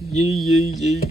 Yeah.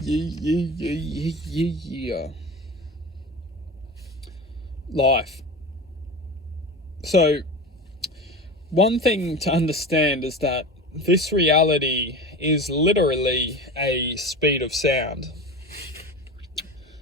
Life. So, one thing to understand is that this reality is literally a speed of sound.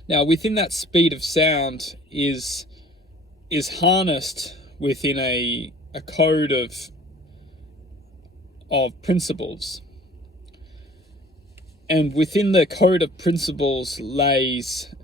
Now, within that speed of sound is harnessed within a code of principles. And within the code of principles lays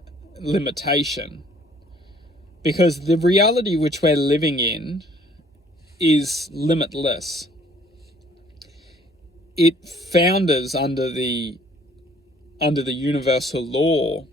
limitation. Because the reality which we're living in is limitless. It founders under the universal law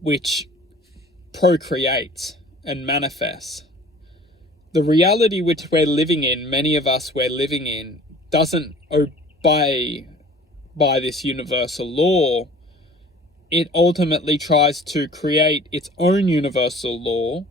which procreates and manifests. The reality which we're living in, many of us we're living in, doesn't obey by this universal law. It ultimately tries to create its own universal law,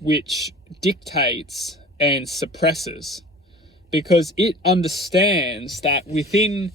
which dictates and suppresses, because it understands that within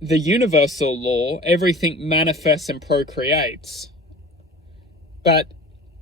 the universal law, everything manifests and procreates. But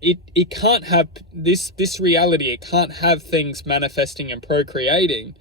it can't have this reality, it can't have things manifesting and procreating,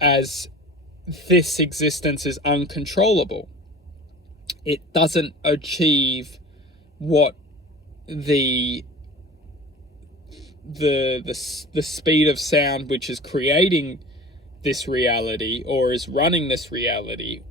as this existence is uncontrollable. It doesn't achieve what the speed of sound which is creating this reality, or is running this reality's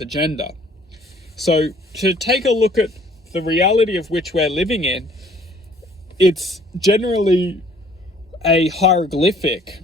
agenda. So to take a look at the reality of which we're living in, it's generally a hieroglyphic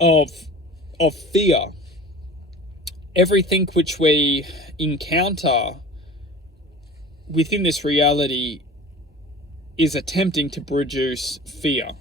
of fear. Everything which we encounter within this reality is attempting to produce fear.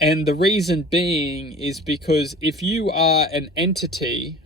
And the reason being is because if you are an entity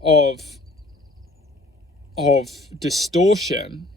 of distortion,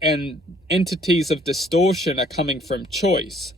and entities of distortion are coming from choice.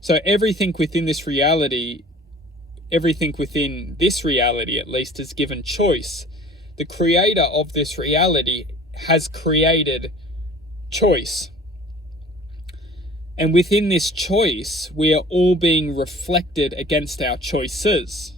So everything within this reality at least, is given choice. The creator of this reality has created choice. And within this choice, we are all being reflected against our choices.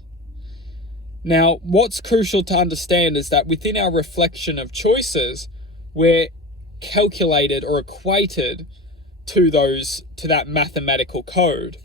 Now, what's crucial to understand is that within our reflection of choices, we're calculated or equated to that mathematical code.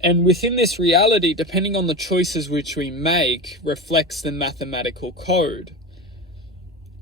And within this reality, depending on the choices which we make, reflects the mathematical code.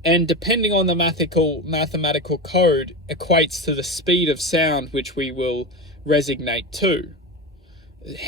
And depending on the mathematical code, equates to the speed of sound which we will resonate to.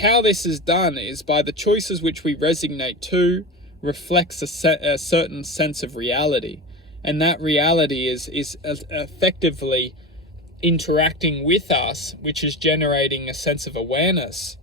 How this is done is by the choices which we resonate to reflects a certain sense of reality. And that reality is effectively interacting with us, which is generating a sense of awareness.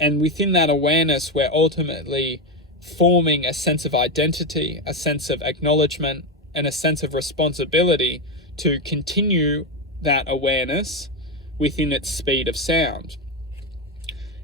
And within that awareness, we're ultimately forming a sense of identity, a sense of acknowledgement, and a sense of responsibility to continue that awareness within its speed of sound.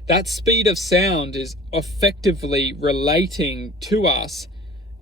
That speed of sound is effectively relating to us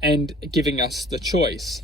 and giving us the choice.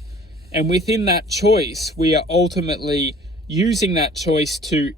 And within that choice, we are ultimately using that choice to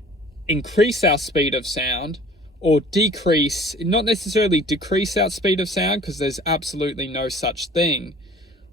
increase our speed of sound, or decrease, not necessarily decrease our speed of sound, because there's absolutely no such thing.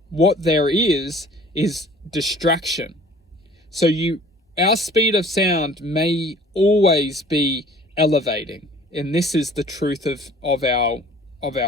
What there is distraction. So our speed of sound may always be elevating. And this is the truth of our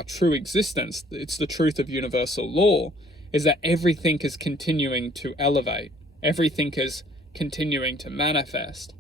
true existence. It's the truth of universal law, is that everything is continuing to elevate. Everything is continuing to manifest.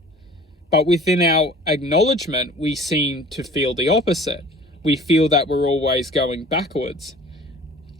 But within our acknowledgement, we seem to feel the opposite. We feel that we're always going backwards.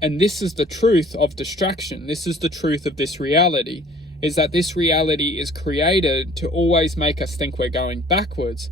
And this is the truth of distraction. This is the truth of this reality, is that this reality is created to always make us think we're going backwards.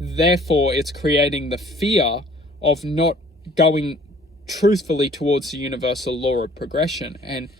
Therefore, it's creating the fear of not going truthfully towards the universal law of progression. And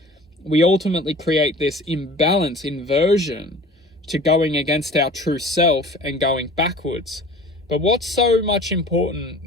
we ultimately create this imbalance, inversion, to going against our true self and going backwards. But what's so important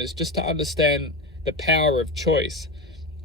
is just to understand the power of choice.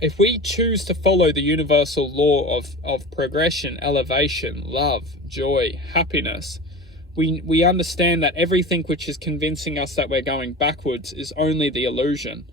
if we choose to follow the universal law of progression, elevation, love, joy, happiness, we understand that everything which is convincing us that we're going backwards is only the illusion.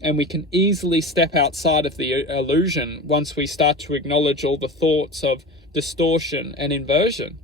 And we can easily step outside of the illusion once we start to acknowledge all the thoughts of distortion and inversion.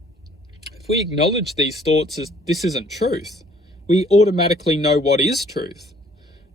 If we acknowledge these thoughts as this isn't truth, we automatically know what is truth.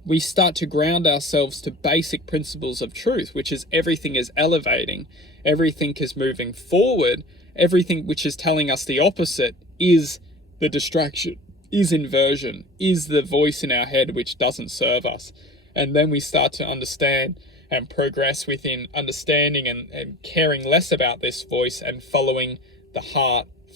We start to ground ourselves to basic principles of truth, which is everything is elevating, everything is moving forward, everything which is telling us the opposite is the distraction, is inversion, is the voice in our head which doesn't serve us. And then we start to understand and progress within understanding and caring less about this voice and following the heart,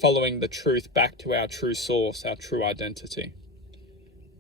following the truth back to our true source, our true identity.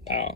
Power.